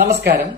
നമസ്കാരം.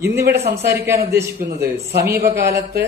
ഇന്നിവിടെ സംസാരിക്കാൻ ഉദ്ദേശിക്കുന്നത് സമീപകാലത്ത്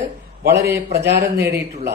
വളരെ പ്രചാരം നേടിയിട്ടുള്ള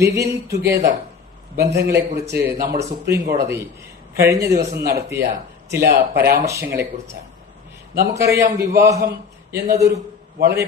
ലിവിങ് ടുഗെദർ ബന്ധങ്ങളെക്കുറിച്ച് നമ്മുടെ സുപ്രീം കോടതി കഴിഞ്ഞ ദിവസം നടത്തിയ ചില പരാമർശങ്ങളെക്കുറിച്ചാണ്. നമുക്കറിയാം, വിവാഹം എന്നതൊരു വളരെ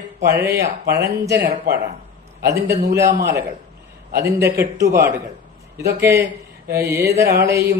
പഴഞ്ചൻ ഏർപ്പാടാണ്. അതിന്റെ നൂലാമാലകൾ, അതിന്റെ കെട്ടുപാടുകൾ, ഇതൊക്കെ ഏതൊരാളെയും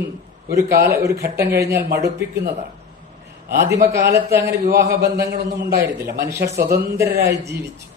ഒരു ഘട്ടം കഴിഞ്ഞാൽ മടുപ്പിക്കുന്നതാണ്. ആദിമകാലത്ത് അങ്ങനെ വിവാഹ ബന്ധങ്ങളൊന്നും ഉണ്ടായിരുന്നില്ല. മനുഷ്യർ സ്വതന്ത്രരായി ജീവിച്ചു.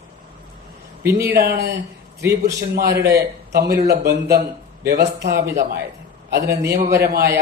പിന്നീടാണ് സ്ത്രീ പുരുഷന്മാരുടെ തമ്മിലുള്ള ബന്ധം വ്യവസ്ഥാപിതമായത്, അതിന് നിയമപരമായ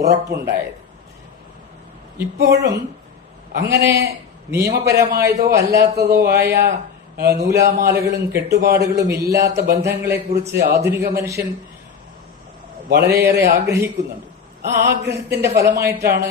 ഉറപ്പുണ്ടായത്. ഇപ്പോഴും അങ്ങനെ നിയമപരമായതോ അല്ലാത്തതോ ആയ നൂലാമാലകളും കെട്ടുപാടുകളും ഇല്ലാത്ത ബന്ധങ്ങളെക്കുറിച്ച് ആധുനിക മനുഷ്യൻ വളരെയേറെ ആഗ്രഹിക്കുന്നുണ്ട്. ആ ആഗ്രഹത്തിന്റെ ഫലമായിട്ടാണ്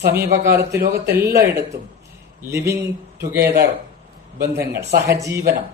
സമീപകാലത്ത് ലോകത്തെല്ലായിടത്തും ലിവിങ് ടുഗെദർ ബന്ധങ്ങൾ, സഹജീവനം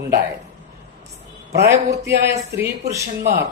ഉണ്ടായത്. പ്രായപൂർത്തിയായ സ്ത്രീ പുരുഷന്മാർ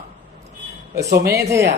സ്വമേധയാ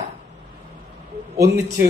ഒന്നിച്ച്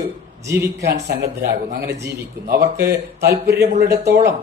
ജീവിക്കാൻ സന്നദ്ധരാകുന്നു, അങ്ങനെ ജീവിക്കുന്നു. അവർക്ക് താല്പര്യമുള്ളിടത്തോളം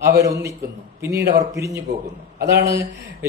അവരൊന്നിക്കുന്നു, പിന്നീട് അവർ പിരിഞ്ഞു പോകുന്നു. അതാണ്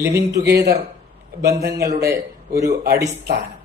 ലിവിങ് ടുഗെദർ ബന്ധങ്ങളുടെ ഒരു അടിസ്ഥാനം.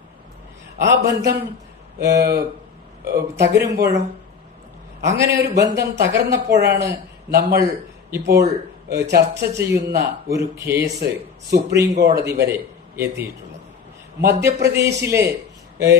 ആ ബന്ധം തകരുമ്പോഴോ, അങ്ങനെ ഒരു ബന്ധം തകർന്നപ്പോഴാണ് നമ്മൾ ഇപ്പോൾ ചർച്ച ചെയ്യുന്ന ഒരു കേസ് സുപ്രീം കോടതി വരെ എത്തിയിട്ടുള്ളത്. മധ്യപ്രദേശിലെ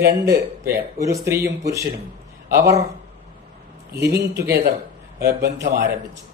2 പേർ, ഒരു സ്ത്രീയും പുരുഷനും, അവർ ലിവിങ് ടുഗെദർ ബന്ധം ആരംഭിച്ചു.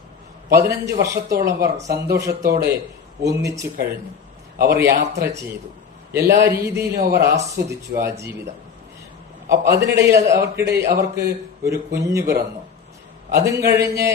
15 വർഷത്തോളം അവർ സന്തോഷത്തോടെ ഒന്നിച്ചു കഴിഞ്ഞു. അവർ യാത്ര ചെയ്തു, എല്ലാ രീതിയിലും അവർ ആസ്വദിച്ചു ആ ജീവിതം. അതിനിടയിൽ അവർക്ക് ഒരു കുഞ്ഞു പിറന്നു. അതും കഴിഞ്ഞ്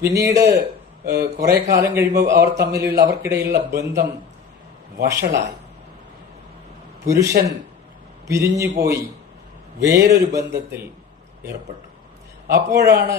പിന്നീട് കുറെ കാലം കഴിയുമ്പോൾ അവർക്കിടയിലുള്ള ബന്ധം വഷളായി. പുരുഷൻ പിരിഞ്ഞുപോയി വേറൊരു ബന്ധത്തിൽ ഏർപ്പെട്ടു. അപ്പോഴാണ്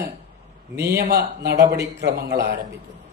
നിയമ നടപടിക്രമങ്ങൾ ആരംഭിക്കുന്നത്.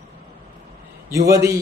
യുവതി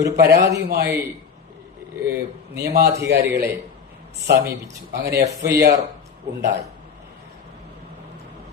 ഒരു പരാതിയുമായി നിയമാധികാരികളെ സമീപിച്ചു. അങ്ങനെ FIR ഉണ്ടായി.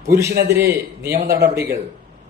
പുരുഷനെതിരെ നിയമ നടപടികൾ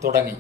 തുടങ്ങി.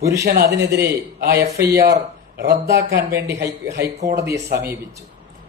പുരുഷൻ അതിനെതിരെ ആ FIR റദ്ദാക്കാൻ വേണ്ടി ഹൈക്കോടതിയെ സമീപിച്ചു.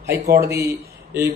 ഹൈക്കോടതി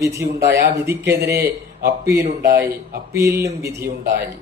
വിധിയുണ്ടായി. ആ വിധിക്കെതിരെ അപ്പീലുണ്ടായി. അപ്പീലിലും വിധിയുണ്ടായി.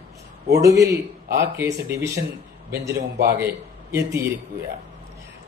ഒടുവിൽ ആ കേസ് ഡിവിഷൻ ബെഞ്ചിന് മുമ്പാകെ എത്തിയിരിക്കുകയാണ്.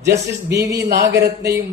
ജസ്റ്റിസ് BV നാഗരത്നയും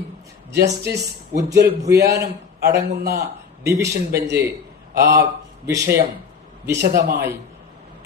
ജസ്റ്റിസ് ഉജ്വൽ ഭുയാനും അടങ്ങുന്ന ഡിവിഷൻ ബെഞ്ച് ആ വിഷയം വിശദമായി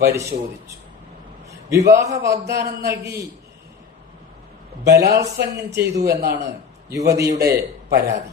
പരിശോധിച്ചു. വിവാഹ വാഗ്ദാനം നൽകി ബലാത്സംഗം ചെയ്തു എന്നാണ് യുവതിയുടെ പരാതി.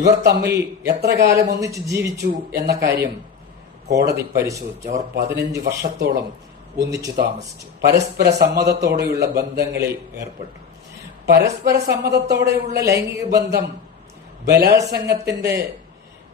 ഇവർ തമ്മിൽ എത്ര കാലം ഒന്നിച്ചു ജീവിച്ചു എന്ന കാര്യം കോടതി പരിശോധിച്ചു. അവർ 15 വർഷത്തോളം ഒന്നിച്ചു താമസിച്ചു. പരസ്പര സമ്മതത്തോടെയുള്ള ബന്ധങ്ങളിൽ ഏർപ്പെട്ടു. പരസ്പര സമ്മതത്തോടെയുള്ള ലൈംഗിക ബന്ധം ബലാത്സംഗത്തിന്റെ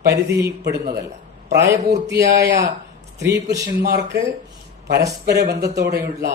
പരിധിയിൽ പെടുന്നതല്ല. പ്രായപൂർത്തിയായ സ്ത്രീ പുരുഷന്മാർക്ക് പരസ്പര ബന്ധത്തോടെയുള്ള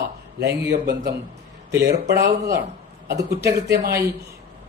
ലൈംഗിക ബന്ധത്തിൽ ഏർപ്പെടാവുന്നതാണ്. അത് കുറ്റകൃത്യമായി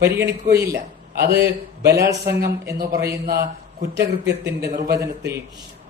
പരിഗണിക്കുകയില്ല. അത് ബലാത്സംഗം എന്ന് പറയുന്ന കുറ്റകൃത്യത്തിന്റെ നിർവചനത്തിൽ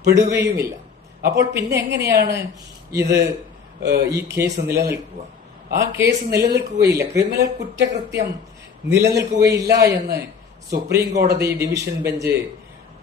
പെടുകയുമില്ല. അപ്പോൾ പിന്നെ എങ്ങനെയാണ് ഈ കേസ് നിലനിൽക്കുക? ആ കേസ് നിലനിൽക്കുകയില്ല. ക്രിമിനൽ കുറ്റകൃത്യം നിലനിൽക്കുകയില്ല എന്ന് സുപ്രീം കോടതി ഡിവിഷൻ ബെഞ്ച്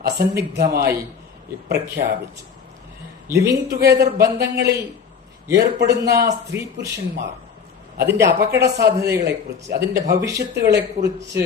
അസന്നിഗ്ധമായി പ്രഖ്യാപിച്ചു. ലിവിങ് ടുഗെദർ ബന്ധങ്ങളിൽ ഏർപ്പെടുന്ന സ്ത്രീ പുരുഷന്മാർ അതിന്റെ അപകട സാധ്യതകളെക്കുറിച്ച്, അതിന്റെ ഭവിഷ്യത്തുകളെക്കുറിച്ച്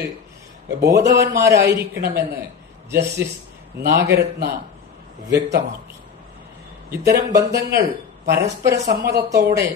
ബോധവാന്മാരായിരിക്കണമെന്ന് ജസ്റ്റിസ് നാഗരത്ന വ്യക്തമാക്കി. ഇത്തരം ബന്ധങ്ങൾ പരസ്പര സമ്മതത്തോടെ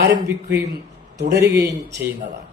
ആരംഭിക്കുകയും തുടരുകയും ചെയ്യുന്നതാണ്.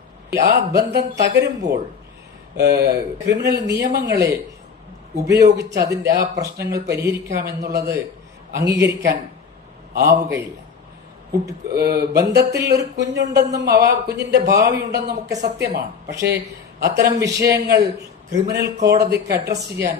ആ ബന്ധം തകരുമ്പോൾ ക്രിമിനൽ നിയമങ്ങളെ ഉപയോഗിച്ച് അതിന്റെ ആ പ്രശ്നങ്ങൾ പരിഹരിക്കാമെന്നുള്ളത് അംഗീകരിക്കാൻ ആവുകയില്ല. ബന്ധത്തിൽ ഒരു കുഞ്ഞുണ്ടെന്നും കുഞ്ഞിന്റെ ഭാവി ഉണ്ടെന്നും ഒക്കെ സത്യമാണ്. പക്ഷേ അത്തരം വിഷയങ്ങൾ ക്രിമിനൽ കോടതിക്ക് അഡ്രസ് ചെയ്യാൻ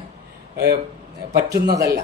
പറ്റുന്നതല്ല.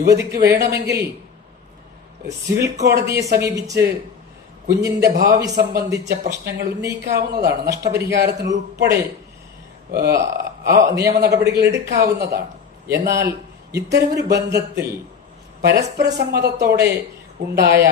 യുവതിക്ക് വേണമെങ്കിൽ സിവിൽ കോടതിയെ സമീപിച്ച് കുഞ്ഞിന്റെ ഭാവി സംബന്ധിച്ച പ്രശ്നങ്ങൾ ഉന്നയിക്കാവുന്നതാണ്. നഷ്ടപരിഹാരത്തിനുൾപ്പെടെ ആ നിയമ നടപടികൾ എടുക്കാവുന്നതാണ്. എന്നാൽ ഇത്തരമൊരു ബന്ധത്തിൽ, പരസ്പര സമ്മതത്തോടെ ഉണ്ടായ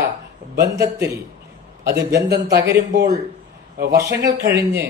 ബന്ധത്തിൽ, അത് ബന്ധം തകരുമ്പോൾ വർഷങ്ങൾ കഴിഞ്ഞ്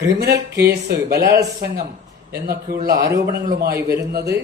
ക്രിമിനൽ കേസ്, ബലാത്സംഗം എന്നൊക്കെയുള്ള ആരോപണങ്ങളുമായി വരുന്നത്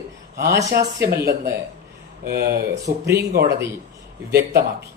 ആശാസ്യമല്ലെന്ന് സുപ്രീം കോടതി വ്യക്തമാക്കി.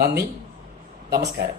നന്ദി, നമസ്കാരം.